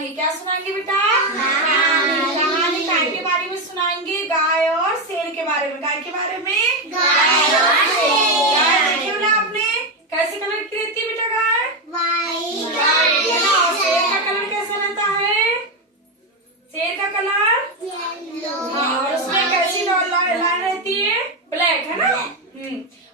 सुनाएंगे। क्या सुनाएंगे बेटा? कहानी। गाय के बारे में सुनाएंगे, गाय और शेर के बारे में। गाय के बारे में, गाय देखियो ना आपने कैसे कलर की रहती है बेटा गाय? वाइट। शेर का कलर कैसा रहता है? शेर का कलर येलो। हाँ, और उसमें कैसी लाइन रहती है? ब्लैक, है ना।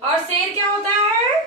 और शेर क्या होता है?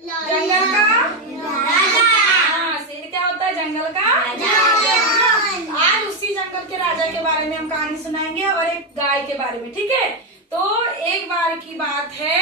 जंगल का राजा। हाँ, शेर क्या होता है? जंगल का राजा। आज उसी जंगल के राजा के बारे में हम कहानी सुनाएंगे और एक गाय के बारे में, ठीक है। तो एक बार की बात है,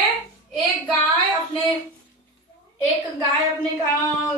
एक गाय अपने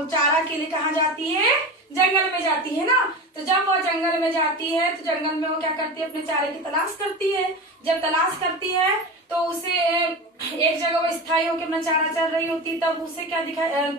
चारा के लिए कहाँ जाती है? जंगल में जाती है ना। तो जब वो जंगल में जाती है तो जंगल में वो क्या करती है? अपने चारे की तलाश करती है। जब तलाश करती है तो उसे एक जगह वो स्थायी होकर अपना चारा चल रही होती, तब उसे क्या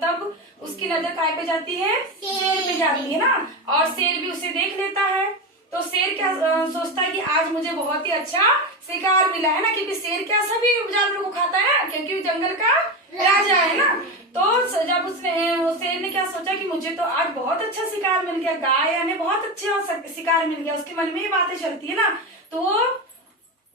तब उसकी नजर काय पे जाती है? शेर पे जाती है ना। और शेर भी उसे देख लेता है। तो शेर क्या सोचता है कि आज मुझे बहुत ही अच्छा शिकार मिला है ना, क्योंकि शेर क्या सभी जानवरों को खाता है, क्योंकि जंगल का राजा है ना। तो जब शेर ने क्या सोचा कि मुझे तो आज बहुत अच्छा शिकार मिल गया, गाय यानी बहुत अच्छा शिकार मिल गया, उसके मन में ये बातें चलती है ना। तो वो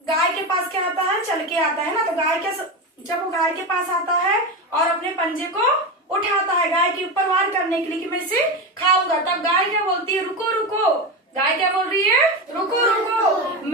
गाय के पास क्या आता है? चल के आता है ना। तो गाय क्या, जब वो गाय के पास आता है और अपने पंजे को उठाता है गाय के ऊपर वार करने के लिए कि मैं इसे खाऊंगा, तब गाय क्या बोलती है? रुको रुको। गाय क्या बोल रही है? रुको रुको,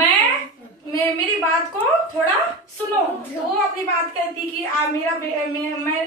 मेरी बात को थोड़ा सुनो। तो वो अपनी बात कहती कि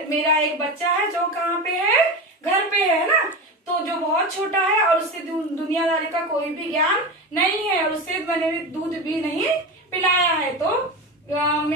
मेरा एक बच्चा है जो कहाँ पे है? घर पे है ना। तो जो बहुत छोटा है और उससे दुनियादारी का कोई भी ज्ञान नहीं है और उससे मैंने दूध भी नहीं पिलाया है, तो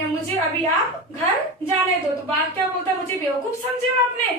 मुझे अभी आप घर जाने दो। तो बाघ क्या बोलता है? मुझे बेवकूफ समझे हो आपने?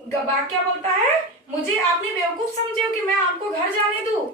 बाघ क्या बोलता है? मुझे आपने बेवकूफ समझे हो कि मैं आपको घर जाने दूं,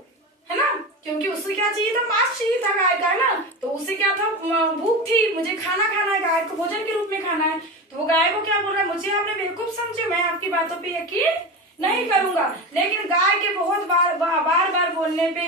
है ना। क्योंकि उसे क्या चाहिए था? मांस चाहिए था गाय का, है ना। तो उसे क्या था? भूख थी, मुझे खाना खाना है, गाय को भोजन के रूप में खाना है। तो वो गाय को क्या बोल रहा है? मुझे आपने बेवकूफ समझे, मैं आपकी बातों पे यकीन नहीं करूंगा। लेकिन गाय के बहुत बार बोलने पे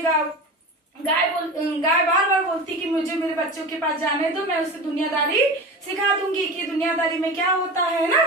गाय बार बार बोलती कि मुझे मेरे बच्चों के पास जाने दो, मैं उसे दुनियादारी सिखा दूंगी कि दुनियादारी में क्या होता है ना,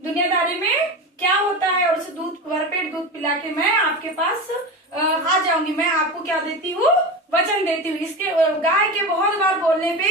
दुनियादारी में क्या होता है। और उसे भरपेट दूध पिला के मैं आपके पास आ जाऊंगी। मैं आपको क्या देती हूँ? वचन देती हूँ। इसके गाय के बहुत बार बोलने पे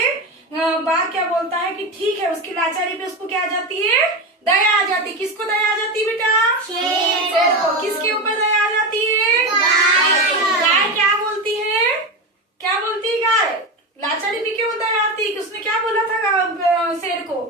बाघ क्या बोलता है कि ठीक है। उसकी लाचारी पे उसको क्या आ जाती है? दया आ जाती। किसको दया आ जाती है बेटा? शेर को। किसके ऊपर दया आ जाती है? गाय क्या बोलती है? क्या बोलती है गाय? लाचारी पे क्यों दया आती है? उसने क्या बोला था शेर को?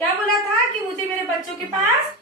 क्या बोला था कि मुझे मेरे बच्चे के पास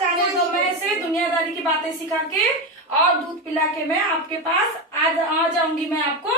जाने दो, मैं इसे दुनियादारी की बातें सिखा के और दूध पिला के मैं आपके पास आ जाऊंगी, मैं आपको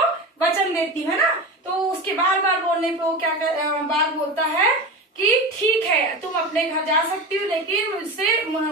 वचन देती हूँ, है ना। तो उसके बार बार बोलने पे वो क्या बाघ बोलता है कि ठीक है, तुम अपने घर जा सकती हो, लेकिन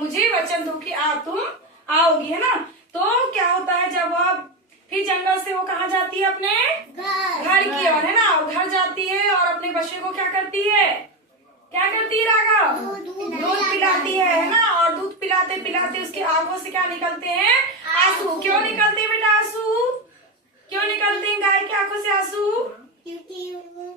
मुझे वचन दो कि तुम आओगी, है ना। तो क्या होता है, जब वह फिर जंगल से वो कहाँ जाती है? अपने घर की ओर, है ना। घर जाती है और अपने बच्चे को क्या करती है राघव? दूध पिलाती है ना। और दूध पिलाते पिलाते उसकी आंखों से क्या निकलते हैं? आंसू। क्यों निकलते हैं बेटा आंसू? क्यों निकलते हैं गाय की आंखों से आंसू?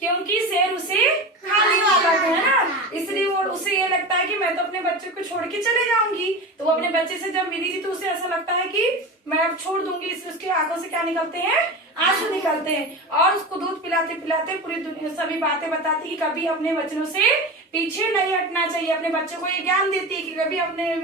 क्योंकि शेर उसे खाने वाला था, है ना। इसलिए उसे ये लगता है कि मैं तो अपने बच्चे को छोड़ के चले जाऊंगी। तो वो अपने बच्चे से जब मिली थी तो उसे ऐसा लगता है कि मैं अब छोड़ दूंगी। इसलिए उसकी आंखों से क्या निकलते हैं? आंसू निकलते हैं। और उसको दूध पिलाते पिलाते पूरी दुनिया सभी बातें बताती कि कभी अपने वचनों से पीछे नहीं हटना चाहिए। अपने बच्चों को ये ज्ञान देती है कि कभी अपने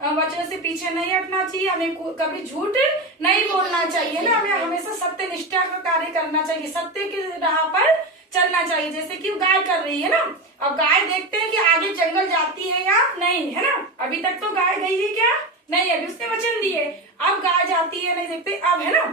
वचनों से पीछे नहीं हटना चाहिए, हमें कभी झूठ नहीं बोलना चाहिए ना, हमें हमेशा सत्य निष्ठा का कार्य करना चाहिए, सत्य की राह पर चलना चाहिए, जैसे कि गाय कर रही है ना। अब गाय देखते हैं कि आगे जंगल जाती है या नहीं, है ना। अभी तक तो गाय गई है क्या? नहीं, अभी उसने वचन दिए। अब गाय जाती है नहीं देखते अब, है ना।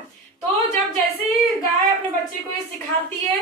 तो जब जैसे ही गाय अपने बच्चे को ये सिखाती है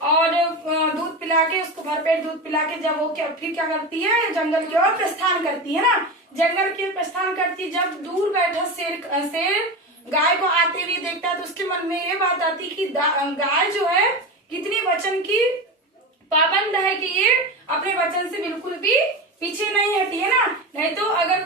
और दूध पिला के उसको भरपेट दूध पिला के जब वो फिर क्या करती है? जंगल की ओर प्रस्थान करती है ना। जंगल की प्रस्थान करती, जब दूर बैठा शेर गाय को आते हुए देखता है तो उसके मन में ये बात आती कि गाय जो है कितनी वचन की पाबंद है कि ये अपने वचन से बिल्कुल भी पीछे नहीं हटी, है ना। नहीं तो अगर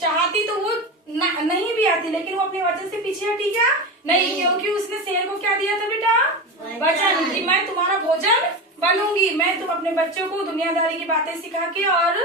चाहती तो वो नहीं भी आती, लेकिन वो अपने वचन से पीछे हटी क्या? नहीं, क्योंकि उसने शेर को क्या दिया था बेटा? वचन कि मैं तुम्हारा भोजन बनूंगी, मैं तुम अपने बच्चों को दुनियादारी की बातें सिखा के और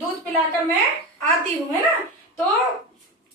दूध पिलाकर मैं आती हूँ, है ना। तो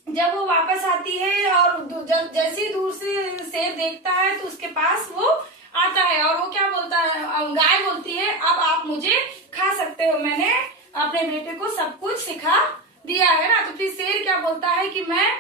जब वो वापस आती है और जैसे ही दूर से शेर देखता है तो उसके पास वो आता है और वो क्या बोलता है, गाय बोलती है अब आप मुझे खा सकते हो, मैंने अपने बेटे को सब कुछ सिखा दिया है ना। तो फिर शेर क्या बोलता है कि मैं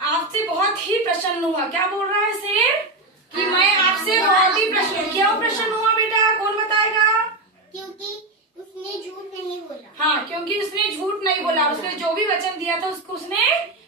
आपसे बहुत ही प्रसन्न हुआ। क्या बोल रहा है शेर कि मैं आपसे बहुत ही प्रसन्न। क्यों प्रसन्न हुआ बेटा, कौन बताएगा? क्योंकि उसने झूठ नहीं बोला। हाँ, क्योंकि उसने झूठ नहीं बोला, उसने जो भी वचन दिया था उसको उसने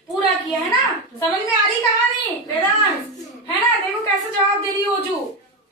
पूरा किया है ना। समझ में आ रही कहानी वेदांश, है ना? देखो कैसे जवाब दे रही ओजू,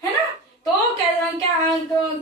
है ना। तो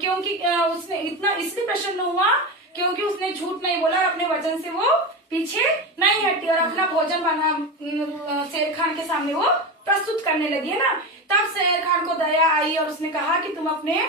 क्योंकि उसने इतना इसलिए प्रसन्न हुआ क्योंकि उसने झूठ नहीं बोला और अपने वचन से वो पीछे नहीं हटी और अपना भोजन बना शेर खान के सामने वो प्रस्तुत करने लगी, है ना। तब शेर खान को दया आई और उसने कहा कि तुम अपने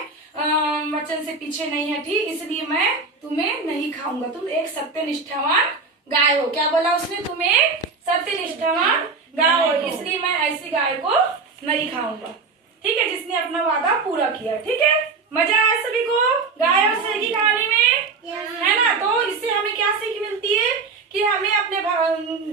वचन से पीछे नहीं हटी, इसलिए मैं तुम्हें नहीं खाऊंगा, तुम एक सत्य निष्ठावान गाय हो। क्या बोला उसने? तुम एक सत्य निष्ठावान गाय हो, इसलिए मैं ऐसी गाय को नहीं खाऊंगा। ठीक है, जिसने अपना वादा पूरा किया। ठीक है, मजा आया सभी को गाय और शेर की कहानी में, है ना। तो इससे हमें क्या सीख मिलती है कि हमें अपने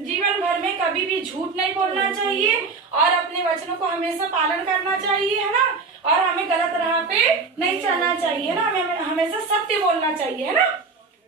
जीवन भर में कभी भी झूठ नहीं बोलना चाहिए और अपने वचनों को हमेशा पालन करना चाहिए, है ना। और हमें गलत राह पे नहीं चलना चाहिए ना, हमें हमेशा सत्य बोलना चाहिए, है ना।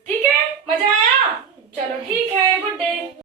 ठीक है, मजा आया? चलो ठीक है, गुड डे।